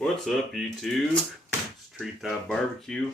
What's up, YouTube? It's Treetop Barbecue.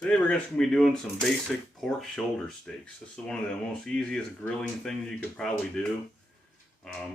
Today we're just going to be doing some basic pork shoulder steaks. This is one of the most easiest grilling things you could probably do.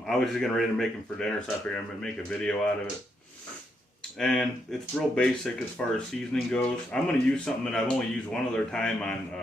I was just getting ready to make them for dinner, so I figured I'm going to make a video out of it. And it's real basic as far as seasoning goes. I'm going to use something that I've only used one other time on,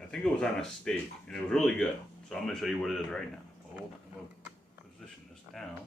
I think it was on a steak, and it was really good. So I'm going to show you what it is right now. Hold on, I'm going to position this down.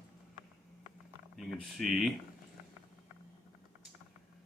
You can see.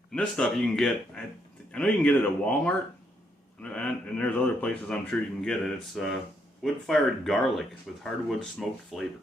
And this stuff you can get, I know you can get it at Walmart, and there's other places I'm sure you can get it. It's wood-fired garlic with hardwood smoked flavor.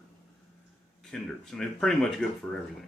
Kinder's, and it's pretty much good for everything.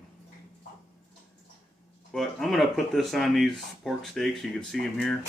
But I'm going to put this on these pork steaks, you can see them here.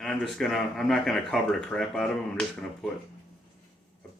And I'm not going to cover the crap out of them, I'm just going to put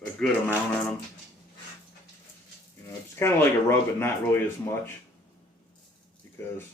a good amount on them. You know, it's kind of like a rub, but not really as much. Because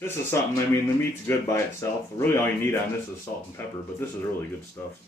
this is something, I mean, the meat's good by itself. Really all you need on this is salt and pepper, but this is really good stuff.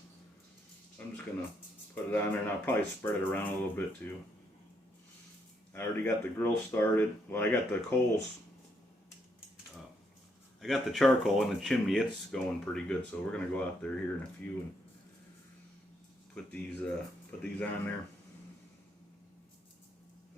So I'm just going to put it on there, and I'll probably spread it around a little bit too. I already got the grill started. Well, I got the coals. I got the charcoal in the chimney. It's going pretty good, so we're going to go out there here in a few and put these on there.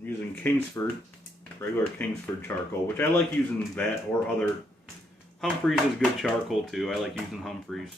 I'm using Kingsford. Regular Kingsford charcoal, which I like using that or other. Humphreys is good charcoal too. I like using Humphreys.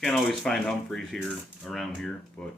Can't always find Humphreys here around here, but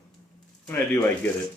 when I do, I get it.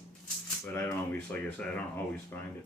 But I don't always, like I said, I don't always find it.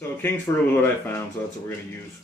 So Kingsford was what I found, so that's what we're going to use.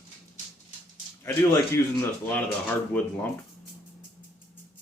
I do like using a lot of the hardwood lump,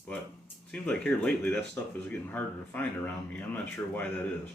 but it seems like here lately that stuff is getting harder to find around me. I'm not sure why that is.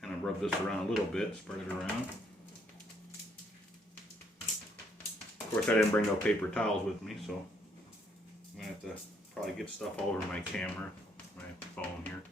Kind of rub this around a little bit, spread it around. Of course, I didn't bring no paper towels with me, so I'm going to have to probably get stuff all over my camera, my phone here.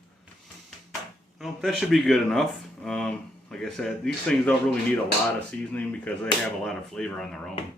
Well, that should be good enough. Like I said, these things don't really need a lot of seasoning because they have a lot of flavor on their own.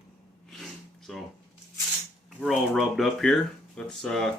So, we're all rubbed up here. I'm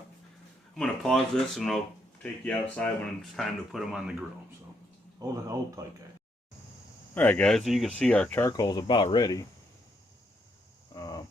going to pause this and I'll take you outside when it's time to put them on the grill. So hold tight, guys. Alright guys, so you can see our charcoal is about ready. So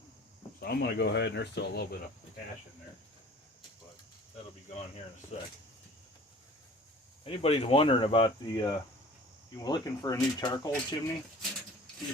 I'm going to go ahead, and there's still a little bit of ash in there, but that'll be gone here in a sec. Anybody's wondering about the, you were looking for a new charcoal chimney?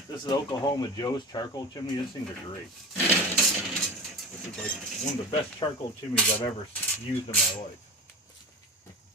This is Oklahoma Joe's charcoal chimney. This thing's are great. This is like one of the best charcoal chimneys I've ever used in my life.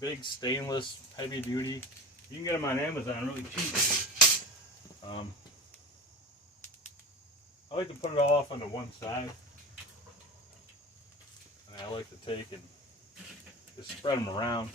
Big stainless, heavy duty. You can get them on Amazon really cheap. I like to put it all off on the one side, and I like to take and just spread them around.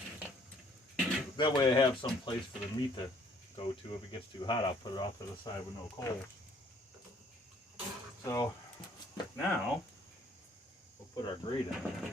That way I have some place for the meat to go to. If it gets too hot, I'll put it off to the side with no coals. So now we'll put our grate in there.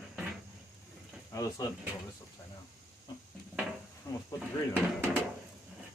I'll just let this upside down. Almost put the grate in there.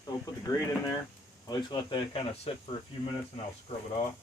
So we'll put the grate in there. I'll just let that kind of sit for a few minutes and I'll scrub it off.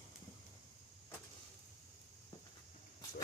So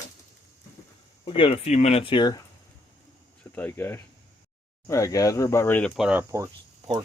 we'll give it a few minutes here. Sit tight, guys. Alright guys, we're about ready to put our pork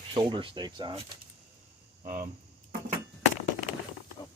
shoulder steaks on. Oh,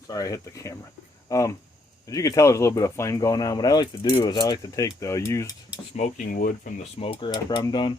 sorry, I hit the camera. As you can tell, there's a little bit of flame going on. What I like to do is I like to take the used smoking wood from the smoker after I'm done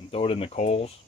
and throw it in the coals,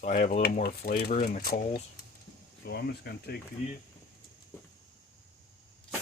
so I have a little more flavor in the coals. So I'm just going to take these, put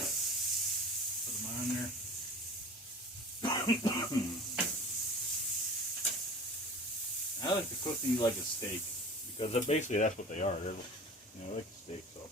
them on there. I like to cook these like a steak, because basically that's what they are. They're, you know, like a steak. So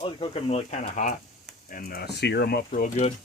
I like to cook them like kind of hot and sear them up real good.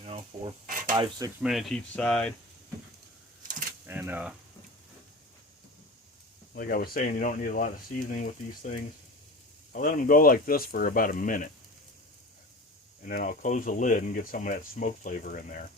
You know, for 5-6 minutes each side. And like I was saying, you don't need a lot of seasoning with these things. I'll let them go like this for about a minute, and then I'll close the lid and get some of that smoke flavor in there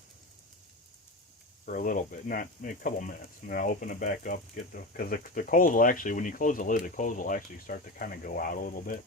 for a little bit, not maybe a couple minutes, and then I'll open it back up, because the coals will actually, when you close the lid, the coals will actually start to kind of go out a little bit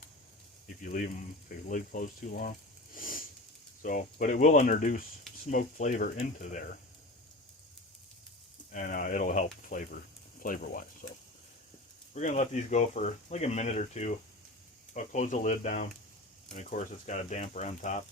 if you leave the lid closed too long. So, but it will introduce smoke flavor into there. and it'll help flavor-wise. So we're gonna let these go for like a minute or two. I'll close the lid down, and of course it's got a damper on top.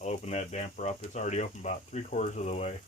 I'll open that damper up. It's already open about 3/4 of the way.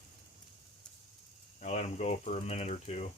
I'll let them go for a minute or two,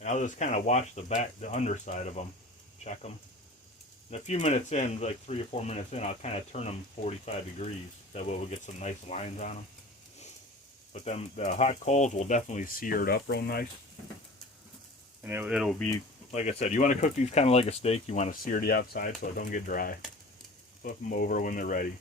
and I'll just kind of watch the underside of them, check them. And a few minutes in, like 3 or 4 minutes in, I'll kind of turn them 45 degrees. That way we'll get some nice lines on them. But then the hot coals will definitely sear it up real nice. And it'll be, like I said, you want to cook these kind of like a steak. You want to sear the outside so it don't get dry. Flip them over when they're ready.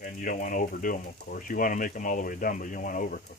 And you don't want to overdo them, of course. You want to make them all the way done, but you don't want to overcook them.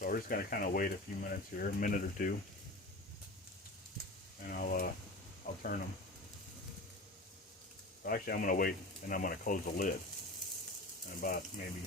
So we're just going to kind of wait a few minutes here, a minute or two. And I'll turn them. So actually, I'm going to wait, and I'm going to close the lid. And about maybe,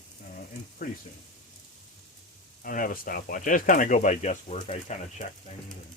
and pretty soon. I don't have a stopwatch. I just kind of go by guesswork. I kind of check things. And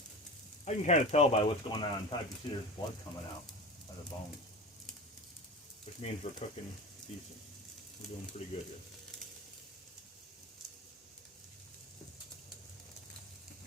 I can kind of tell by what's going on top. You see there's blood coming out by the bones. Which means we're cooking decent. We're doing pretty good here.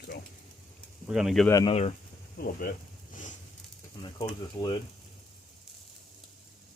So, we're going to give that another little bit. I'm going to close this lid.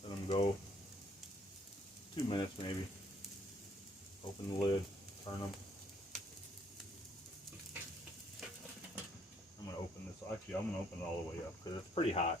Let them go 2 minutes maybe. Open the lid, turn them. I'm going to open this. Actually, I'm going to open it all the way up because it's pretty hot.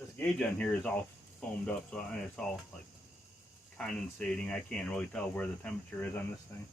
This gauge on here is all foamed up, so it's all like condensating. I can't really tell where the temperature is on this thing.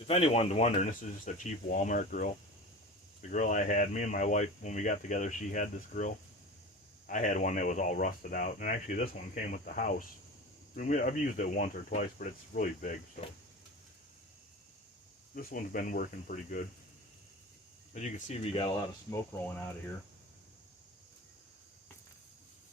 If anyone's wondering, this is just a cheap Walmart grill. The grill I had, me and my wife, when we got together, she had this grill. I had one that was all rusted out, and actually this one came with the house. I mean, I've used it once or twice, but it's really big, so this one's been working pretty good. As you can see, we got a lot of smoke rolling out of here.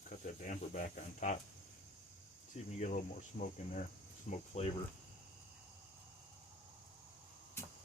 Cut that damper back on top. See if we can get a little more smoke in there, smoke flavor.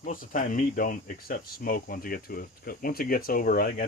Most of the time, meat don't accept smoke once it gets over. I think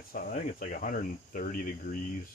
it's like 130 degrees,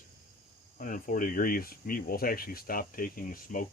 140 degrees. Meat will actually stop taking smoke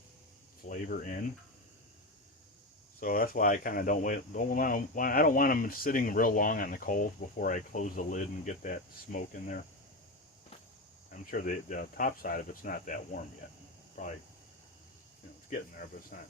flavor in. So that's why I kind of I don't want them sitting real long on the coals before I close the lid and get that smoke in there. I'm sure the top side of it's not that warm yet. Probably, it's getting there, but it's not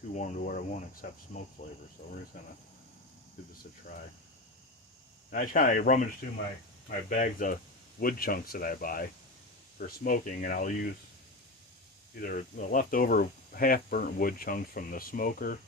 too warm to where it won't accept smoke flavor. So we're just gonna give this a try. And I kind of rummage through my bags of wood chunks that I buy for smoking, and I'll use either the leftover half-burnt wood chunks from the smoker,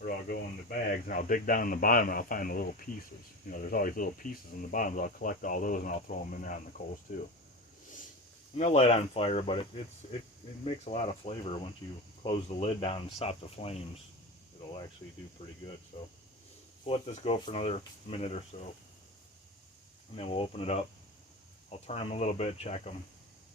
or I'll go in the bags and I'll dig down in the bottom and I'll find the little pieces. There's always little pieces in the bottom, so I'll collect all those and I'll throw them in there on the coals too. And they'll light on fire, but it makes a lot of flavor once you close the lid down and stop the flames. It'll actually do pretty good. So we'll let this go for another minute or so, and then we'll open it up. I'll turn them a little bit, check them,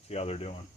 see how they're doing.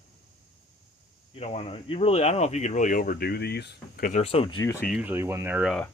You don't want to. I don't know if you could really overdo these because they're so juicy usually when they're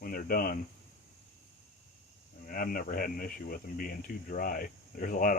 done. I mean, I've never had an issue with them being too dry. There's a lot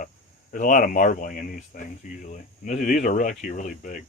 of marbling in these things usually. And these are actually really big.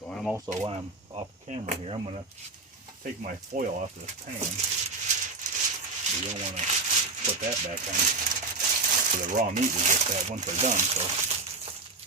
So I'm also, while I'm off the camera here, I'm gonna take my foil off this pan. You don't want to put that back on. The raw meat will get that once they're done, so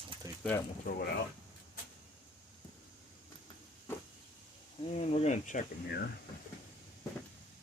I'll take that and we'll throw it out. And we're going to check them here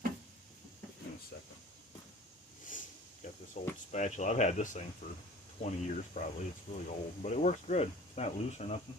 in a second. Got this old spatula. I've had this thing for 20 years probably. It's really old, but it works good. It's not loose or nothing.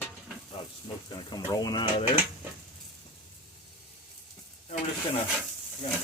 The smoke's going to come rolling out of there. Now we're just going to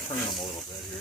turn them a little bit here.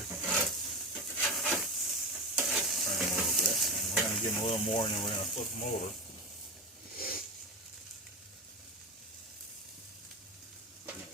Turn them a little bit, and we're going to give them a little more, and then we're going to flip them over.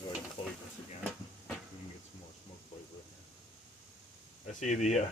Go ahead and close this again. We can get some more smoke flavor in there. I see the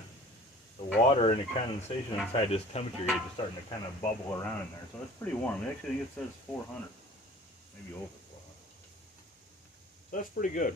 water and the condensation inside this temperature gauge is starting to kind of bubble around in there, so it's pretty warm. Actually, it says 400, maybe over 400. So that's pretty good.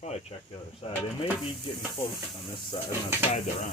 Probably check the other side. They may be getting close on this side, on the side they're on.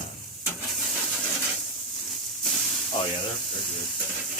Oh yeah, they're good.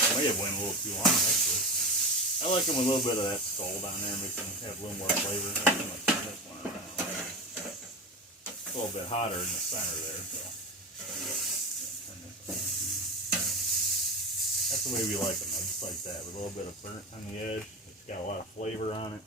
I may have went a little too long actually. I like them with a little bit of that scald on there, makes them have a little more flavor. This one around. It's a little bit hotter in the center there, so that's the way we like them. Just like that, with a little bit of burnt on the edge. It's got a lot of flavor on it.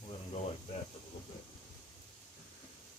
We'll let them go like that for a little bit.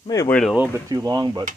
May have waited a little bit too long, but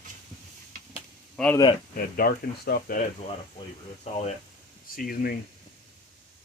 a lot of that darkened stuff, that adds a lot of flavor. That's all that seasoning.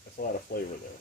That's a lot of flavor there.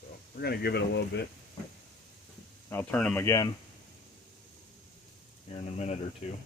So we're going to give it a little bit. I'll turn them again here in a minute or two.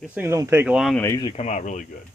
These things don't take long and they usually come out really good.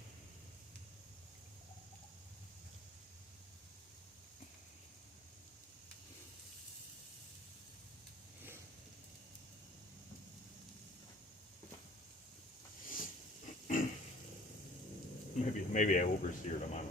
Maybe I overseared them, I don't know.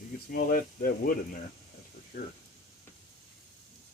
You can smell that wood in there, that's for sure.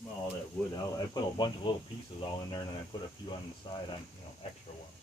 Smell all that wood out. I put a bunch of little pieces all in there, and then I put a few on the side, on extra ones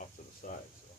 off to the side. So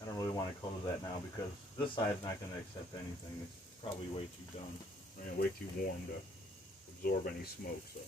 I don't really want to close that now because this side's not going to accept anything. It's probably way too done. Way too warm to absorb any smoke. So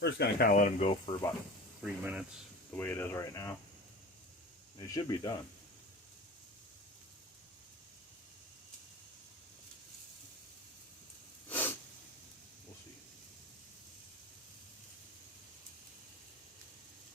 we're just going to kind of let them go for about 3 minutes, the way it is right now. It should be done.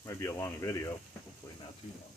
Might be a long video, hopefully not too long.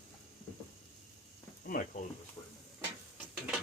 I'm going to close this for a minute.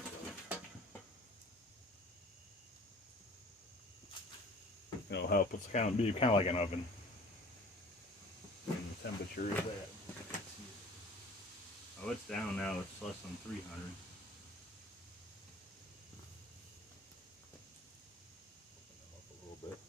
It'll help. It's kind of like an oven. And the temperature is at. Oh, it's down now. It's less than 300. Up a little bit.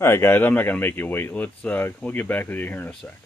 Alright guys, I'm not going to make you wait. We'll get back with you here in a sec.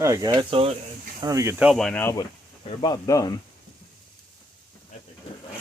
Alright guys, so I don't know if you can tell by now, but they're about done. I think they're done.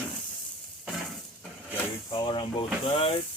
Got a good color on both sides.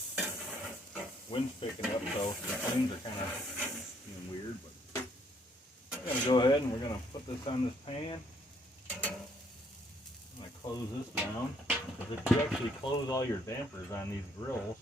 Wind's picking up, so the flames are kind of being weird, but we're going to go ahead and we're going to put this on this pan. I'm going to close this down, because if you actually close all your dampers on these grills,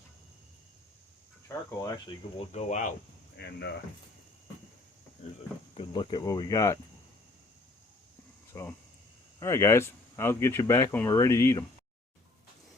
charcoal actually will go out. And here's a good look at what we got. So, alright guys, I'll get you back when we're ready to eat them.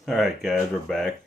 Alright guys, we're back.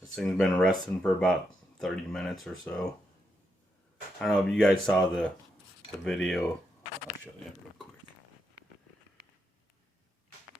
This thing's been resting for about 30 minutes or so. I don't know if you guys saw the video. I'll show you real quick.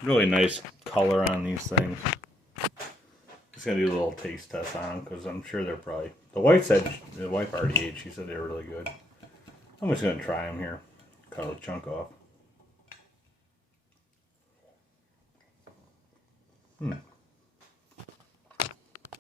Really nice color on these things. Just gonna do a little taste test on them because I'm sure they're probably. The wife already ate. She said they were really good. I'm just gonna try them here. Cut a chunk off.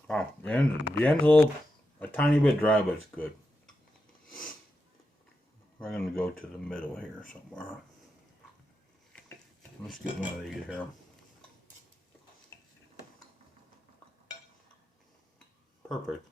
Wow, the end's a tiny bit dry, but it's good. We're gonna go to the middle here somewhere. Let's get one of these here. Perfect.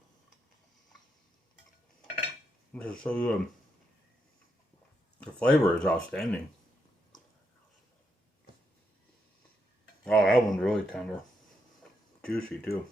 This is so good. The flavor is outstanding. Oh, that one's really tender. Juicy too.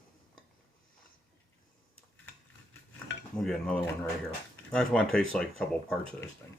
We'll get another one right here. I just want to taste like a couple parts of this thing.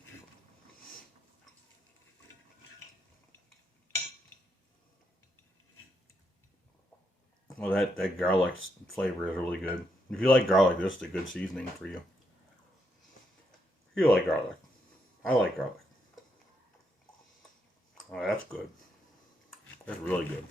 Well, that garlic flavor is really good. If you like garlic, this is a good seasoning for you. If you like garlic. I like garlic. Oh, that's good. That's really good.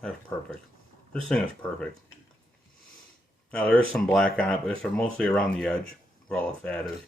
That's perfect. This thing is perfect. Now there is some black on it, but it's mostly around the edge where all the fat is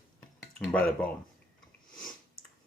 and by the bone.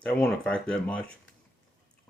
That won't affect that much.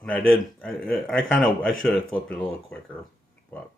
And I should have flipped it a little quicker, but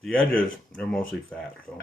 the edges, they're mostly fat, so.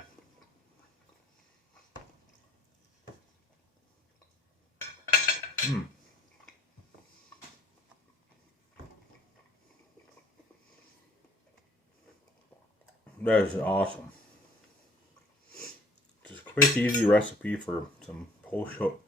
That is awesome. Just a quick, easy recipe for some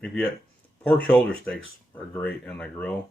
if you get pork shoulder steaks are great in the grill.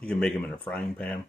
You can make them in a frying pan.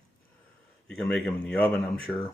You can make them in the oven, I'm sure.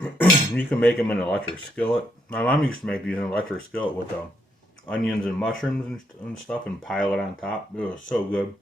You can make them in an electric skillet. My mom used to make these in an electric skillet with onions and mushrooms and stuff and pile it on top. It was so good.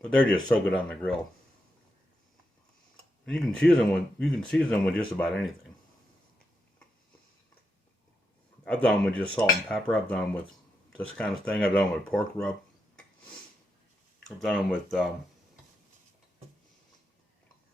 But they're just so good on the grill. You can season them with just about anything. I've done them with just salt and pepper. I've done them with this kind of thing. I've done them with pork rub. I've done them with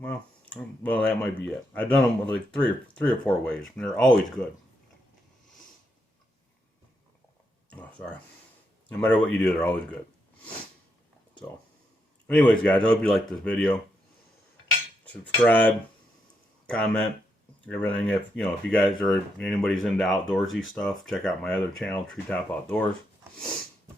well, that might be it. I've done them with like three or four ways, and they're always good. Oh, sorry. No matter what you do, they're always good. So, anyways, guys, I hope you liked this video. Subscribe, comment, everything. If you guys or anybody's into outdoorsy stuff, check out my other channel, Treetop Outdoors.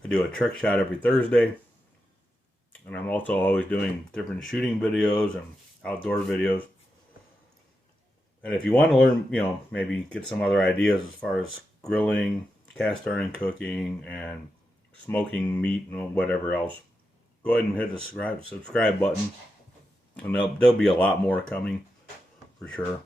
I do a trick shot every Thursday, and I'm also always doing different shooting videos and outdoor videos. And if you want to learn, maybe get some other ideas as far as grilling, cast iron cooking, and smoking meat and whatever else, go ahead and hit the subscribe button. And there'll be a lot more coming, for sure.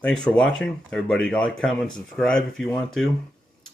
Thanks for watching. Everybody like, comment, subscribe if you want to.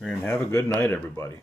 And have a good night, everybody.